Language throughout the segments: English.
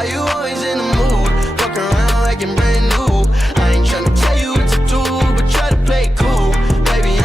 Why you always in the mood? Fuck around like you're brand new. I ain't tryna tell you what to do, but try to play it cool, baby.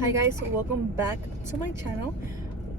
Hi guys, so welcome back to my channel.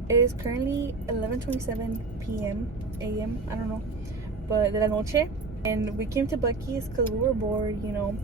It is currently 11:27 p.m. a.m. I don't know, but de la noche, and we came to Bucees because we were bored. You know,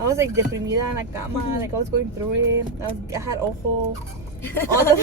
I was like deprimida en la cama, like I was going through it. I had ojo, all the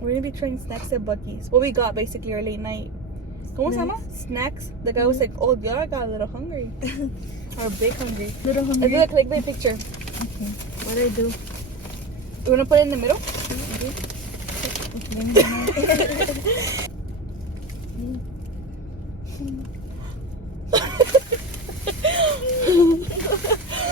We're gonna be trying snacks at Bucees. What we got basically our late night. ¿Cómo se llama? Snacks. The guy was like, "Oh, yeah, I got a little hungry, or big hungry." Little hungry. Let's do a clickbait picture. Okay. What do I do? You wanna put it in the middle?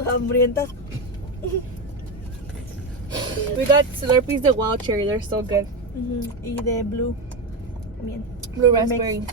Hambrientas. We got Slurpees the wild cherry. They're so good. Y de blue. Bien. Blue raspberry.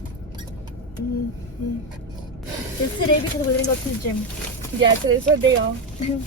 It's today because we didn't go to the gym. Yeah, today's our day off. Okay.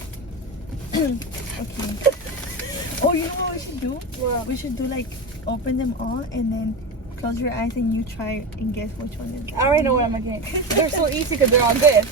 Oh, you know what we should do? What? We should do like open them all and then close your eyes and you try and guess which one is. I already know what I'm gonna get. They're so easy because they're all good.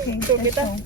Okay, So let's get that? go.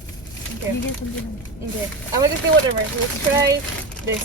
Okay. You get something else. Okay. I'm gonna just get whatever. Let's try this.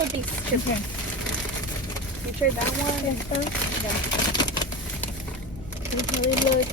Okay. Okay. You try that one. Yes, sir. Yeah. Look how they look.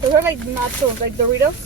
Those are like nachos, like Doritos.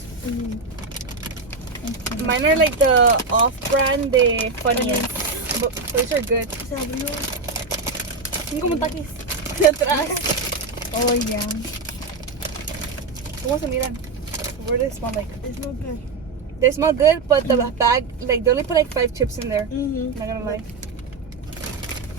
Okay. Mine are like the off-brand, the Funyuns. But those are good. Se abrió. Son como taquis. Atrás. Oh, yeah. ¿Cómo se miran? What do they smell like? It's not good. They smell good, but the bag, like, they only put like 5 chips in there. Mm-hmm. Not gonna lie.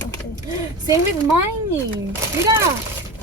Okay. Same with mine. Mira.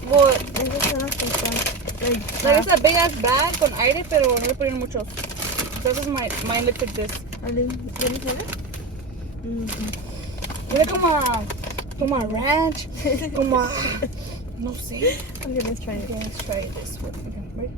What? Esas son las cosas. Like, Like, it's a big ass bag con aire, pero no le ponen muchos. Entonces mine looks like this. are they ready for it? Mira como a ranch. Como a, no sé. Okay, let's try it. Okay, let's try this one. Okay, ready?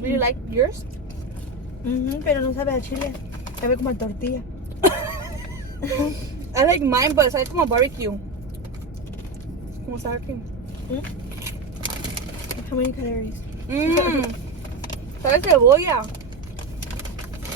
Do you like yours? Pero no sabe a chile. Sabe como a tortilla. I like mine, but it's like como barbecue. Como sour cream. How many calories? Sabe cebolla.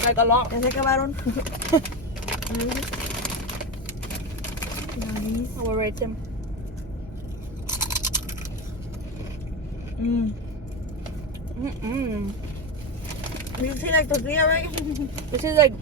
Like a lot. Ya se acabaron. Nice. I will rate them. You see like tortilla, right? This is like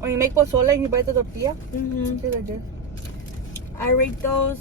when you make pozole and you buy the tortilla. This is like this. I rate those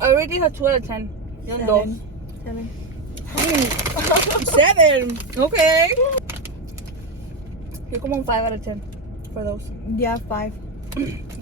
I rate these a 2 out of 10. Yung dos. 7. 7. Okay. You're como un 5 out of 10 for those. Yeah, 5.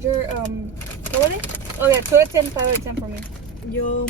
You're what was it? Oh yeah, 2 out of 10, 5 out of 10 for me. Yo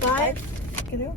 5. Creo.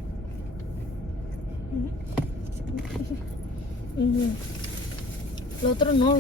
Los otros no.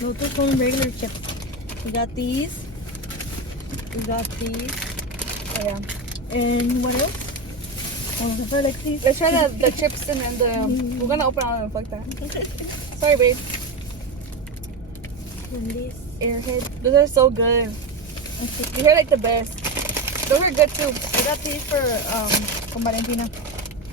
Los otros son regular chips. We got these. We got these. Oh yeah. And what else? Oh, the Alexis. Let's try the chips and then the we're gonna open all of them, fuck that. Sorry babe. And these Airhead. Those are so good. These are like the best. Those are good too. I got these for con Valentina.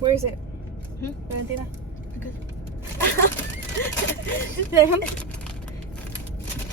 Where is it? Valentina.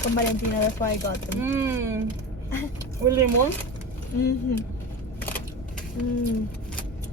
Con Valentina, that's why I got them. With limon?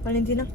Valentina.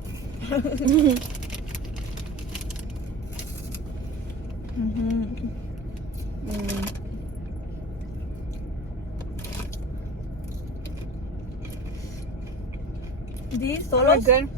These solos, good.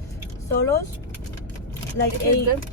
solos, like This is 8, good.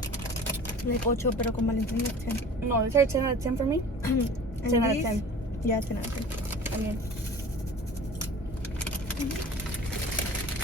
like 8, pero con Valentina 10. No, these are 10 out of 10 for me. And 10 out of these- 10. Yeah, 10 out of 10. I mean,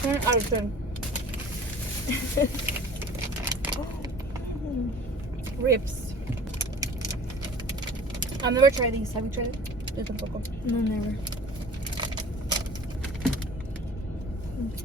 10 out of 10. Ribs. I've never tried these. Have you tried it? Yo tampoco. No, never.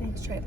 Let's try it.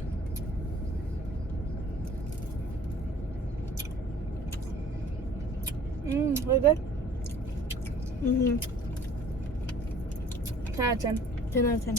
Really good. 10 out of 10. 10 out of 10.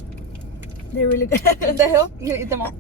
They're really good. What the hell? You eat them all.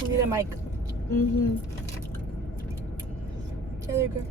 We need a mic. Yeah, they're good.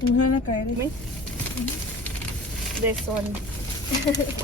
I'm gonna try it. Me? This one.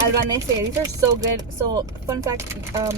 Albanese. These are so good. So, fun fact,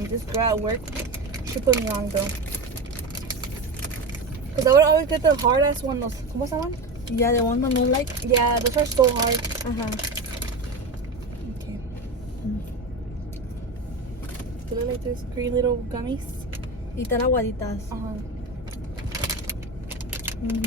this girl at work, she put me on though. Because I would always get the hard ass one. Those, ¿cómo se llaman? Yeah, the one that don't like. Yeah, those are so hard. Okay. They look like these green little gummies. Y tan aguaditas.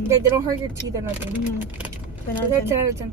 Yeah, they don't hurt your teeth or nothing. 10 out These are of 10 10. out of 10.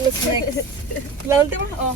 What's next? La última? Oh.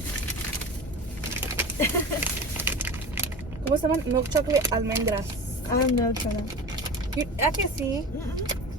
¿Cómo se llaman? Milk chocolate almendras. I have no try. I can see.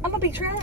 I'm a big trash.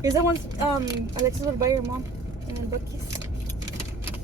These are ones Alexis would buy your mom in Bucees.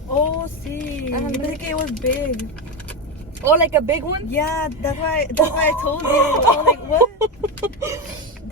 Oh, see. I I think it was big. Oh, like a big one? Yeah, that's why I told you. I was like, what?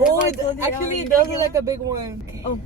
Oh, why I told you, actually, you it does think look like a big one. Okay. Oh.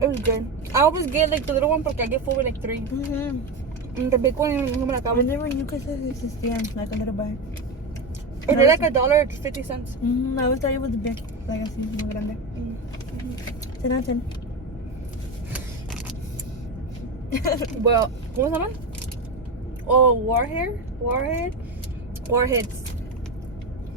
It was good. I always get like the little one because I get full with like 3. And the big one, no me la I acabo. never knew que existían, like a little bag. They're like $1.50. I always thought it was big, like así, muy grande. 10 out of 10. Well, ¿cómo se llaman? Oh, Warheads.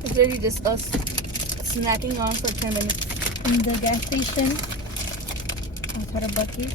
It's literally just us snacking on for 10 minutes. In the gas station, outside of Bucees.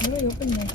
How do I open this?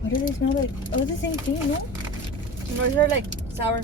What do they smell like? Oh, the same thing, no? No, these are like sour.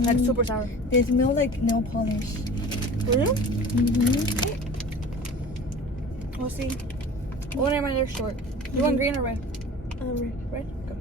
Like super sour. They smell like nail polish. Really? Oh, see. Oh, never mind, they're short. You want green or red? Red. Red? Go.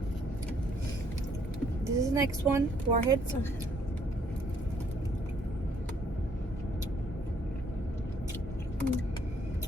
This is the next one. Warheads.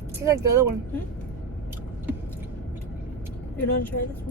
This is like the other one. You don't want to try this one?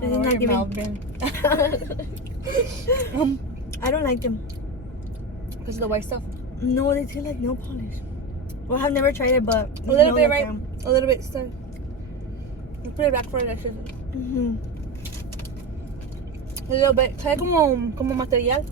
This is Oh, not your giving. mouth been. I don't like them. Because of the white stuff. No, they taste like nail polish. Well, I've never tried it, but A little bit, right? A little bit. So, let's put it back for it. Actually. A little bit. Sabe como material.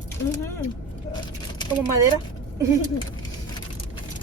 Como madera.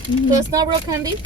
So it's not real candy.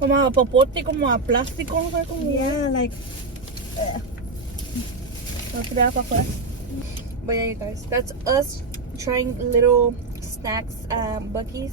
Como a popote, como a plástico. ¿Sabes? Como Yeah, like. But yeah, you guys, that's us trying little snacks at Bucees.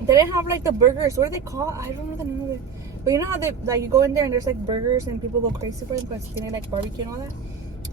They didn't have like the burgers. What are they called? I don't know the name of it. But you know how they like you go in there and there's like burgers and people go crazy for them because they like barbecue and all that.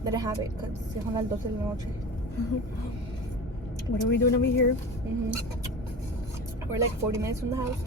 They didn't have it because son las 12 de la noche. What are we doing over here? We're like 40 minutes from the house.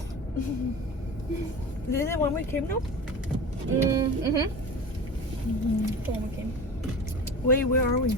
This is the one we came now? The one we came. Wait, where are we?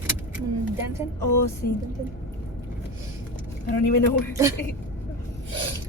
Denton. Oh, see. Denton. I don't even know where.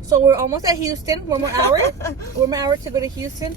So we're almost at Houston. One more hour. One more hour to go to Houston.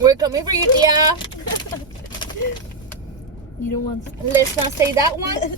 We're coming for you, Tia. You don't want. Let's not say that one.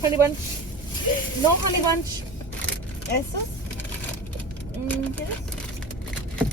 Honey bunch. No honey bunch. Esos?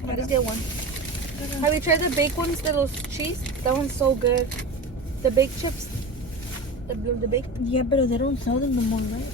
I just get one. Have you tried the baked ones, the those cheese? That one's so good. The baked chips. The baked. Yeah, but they don't sell them no more, right?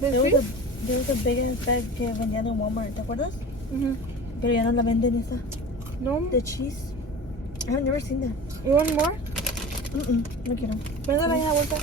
There was a big ass bag que vendían en Walmart, ¿te acuerdas? Pero ya no la venden esa. No. The cheese. I've never seen that. You want more? No quiero. Venga, venga, bolsa.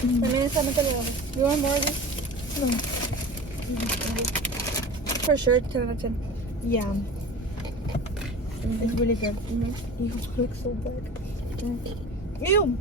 También esta no te la damos. You want more of this? For sure, 10 out of 10. Yeah. It's really good. You look so bad. Ew.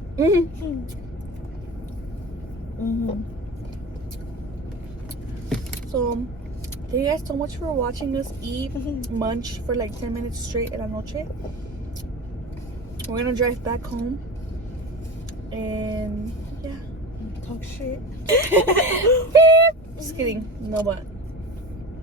So, thank you guys so much for watching us eat munch for like 10 minutes straight in la noche. We're gonna drive back home. And yeah, talk shit. Just kidding. No, but.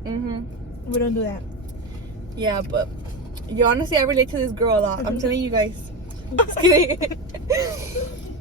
We don't do that. Yeah, but. Yo, honestly, I relate to this girl a lot. I'm telling you guys. Just kidding.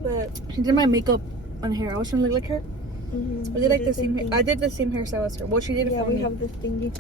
But she did my makeup and hair. I was trying to look like her. I did like the same. I did the same hairstyle as her. Well, she did it Yeah, for we me. have this thingy.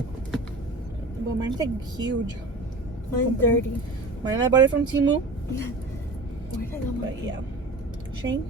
But mine's like huge. Mine's dirty. Mine I bought it from Temu. Where did I go? But yeah. Shane?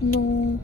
No.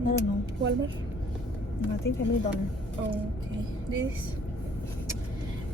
I don't know. Walmart? Nothing. $70. Okay. This.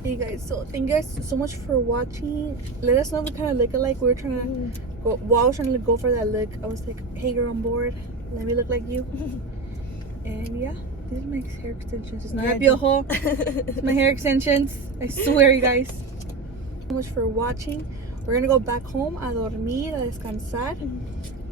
Hey guys, so thank you guys so much for watching. Let us know if we kind of look alike. We were trying to go. Well, I was trying to go for that look. I was like, hey, you're on board. Let me look like you. And yeah, these are my hair extensions. It's not a piojo. It's my hair extensions. I swear, you guys. Thank you so much for watching. We're gonna go back home a dormir, a descansar.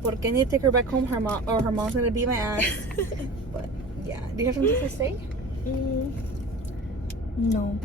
Porque I need to take her back home. Her mom's gonna beat my ass. But yeah, do you have something to say? No.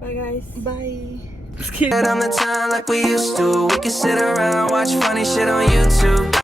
Bye guys. Bye. On the time like we used to. We can sit around, watch funny shit on YouTube.